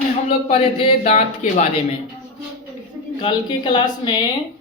में हम लोग पढ़े थे दांत के बारे में। कल की क्लास में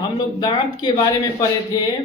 हम लोग दांत के बारे में पढ़े थे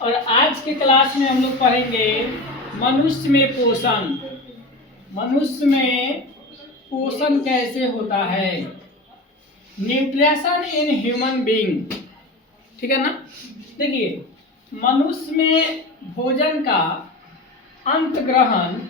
और आज के क्लास में हम लोग पढ़ेंगे मनुष्य में पोषण। मनुष्य में पोषण कैसे होता है, न्यूट्रिशन इन ह्यूमन बीइंग। ठीक है ना। देखिए, मनुष्य में भोजन का अंत ग्रहण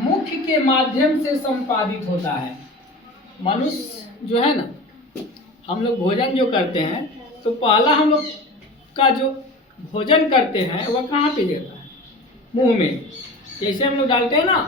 मुख्य के माध्यम से संपादित होता है। मनुष्य जो है ना, हम लोग भोजन जो करते हैं तो पहला हम लोग का जो भोजन करते हैं वह कहाँ पे जाता है, मुंह में। जैसे हम लोग डालते हैं ना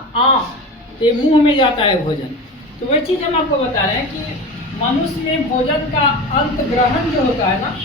तो ये मुंह में जाता है भोजन। तो वही चीज़ हम आपको बता रहे हैं कि मनुष्य में भोजन का अंत ग्रहण जो होता है ना,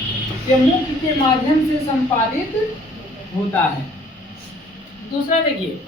ये मुख के माध्यम से संपादित होता है। दूसरा देखिए,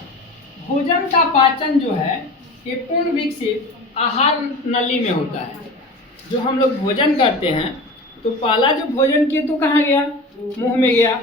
भोजन का पाचन जो है ये पूर्ण विकसित आहार नली में होता है। जो हम लोग भोजन करते हैं तो पहला जो भोजन किए तो कहाँ गया, मुंह में गया।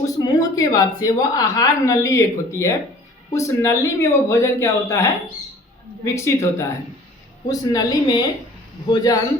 उस मुंह के बाद से वह आहार नली एक होती है, उस नली में वो भोजन क्या होता है, विकसित होता है। उस नली में भोजन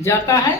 जाता है।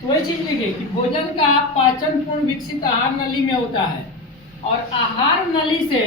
तो वही चीज़ लिखिए कि भोजन का पाचन पूर्ण विकसित आहार नली में होता है और आहार नली से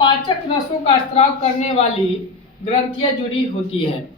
पाचक रसों का स्राव करने वाली ग्रंथियां जुड़ी होती है।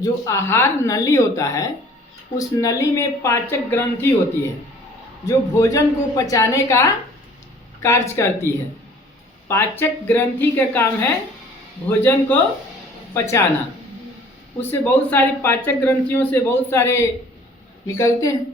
जो आहार नली होता है उस नली में पाचक ग्रंथि होती है जो भोजन को पचाने का कार्य करती है। पाचक ग्रंथि का काम है भोजन को पचाना। उससे बहुत सारी पाचक ग्रंथियों से बहुत सारे निकलते हैं,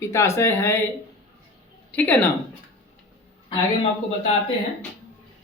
पित्ताशय है, ठीक है ना। आगे हम आपको बताते हैं।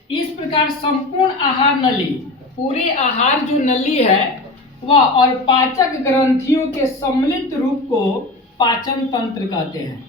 इस प्रकार संपूर्ण आहार नली, पूरे आहार जो नली है वह और पाचक ग्रंथियों के सम्मिलित रूप को पाचन तंत्र कहते हैं।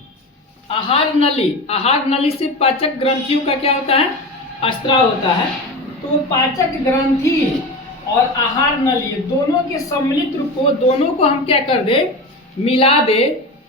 आहार नली से पाचक ग्रंथियों का क्या होता है, स्राव होता है। तो पाचक ग्रंथि और आहार नली दोनों के सम्मिलित रूप को, दोनों को हम क्या कर दे, मिला दे,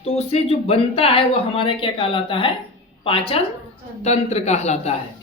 तो उससे जो बनता है वो हमारा क्या कहलाता है, पाचन तंत्र कहलाता है।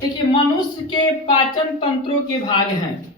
देखिए, मनुष्य के पाचन तंत्रों के भाग हैं।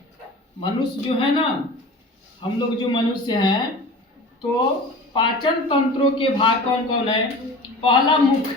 मनुष्य जो है ना, हम लोग जो मनुष्य हैं तो पाचन तंत्रों के भाग कौन कौन है। पहला मुख,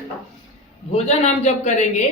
भोजन हम जब करेंगे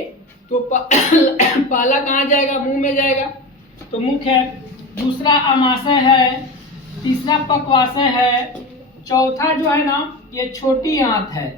तो पहला कहाँ जाएगा, मुंह में जाएगा, तो मुख है। दूसरा आमाशय है, तीसरा पक्वाशय है, चौथा जो है ना ये छोटी आंत है।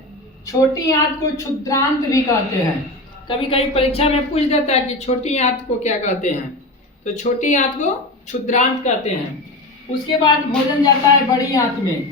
छोटी आंत को क्षुद्रांत भी कहते हैं। कभी कभी परीक्षा में पूछ देता है कि छोटी आंत को क्या कहते हैं, तो छोटी आंत को क्षुद्रांत कहते हैं। उसके बाद भोजन जाता है बड़ी आंत में।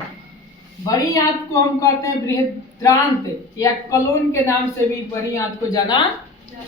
बड़ी आंत को हम कहते हैं बृहद्रांत या कलोन के नाम से भी बड़ी आंत को जाना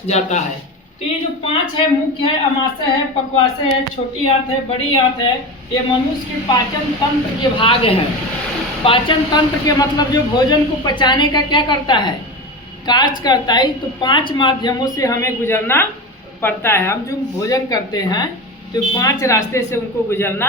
जाता है। तो ये जो पांच है, मुख्य है, आमाशय है, पक्वाशय है, छोटी आंत है, बड़ी आंत है, ये मनुष्य के पाचन तंत्र के भाग हैं। पाचन तंत्र के मतलब जो भोजन को पचाने का क्या करता है, कार्य करता है। तो पांच माध्यमों से हमें गुजरना पड़ता है। हम जो भोजन करते हैं तो पांच रास्ते से उनको गुजरना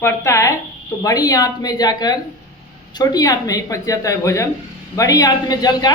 पड़ता है। तो बड़ी आंत में जाकर, छोटी आंत में ही पच जाता है भोजन, बड़ी आंत में जल का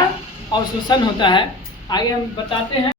अवशोषण होता है। आगे हम बताते हैं।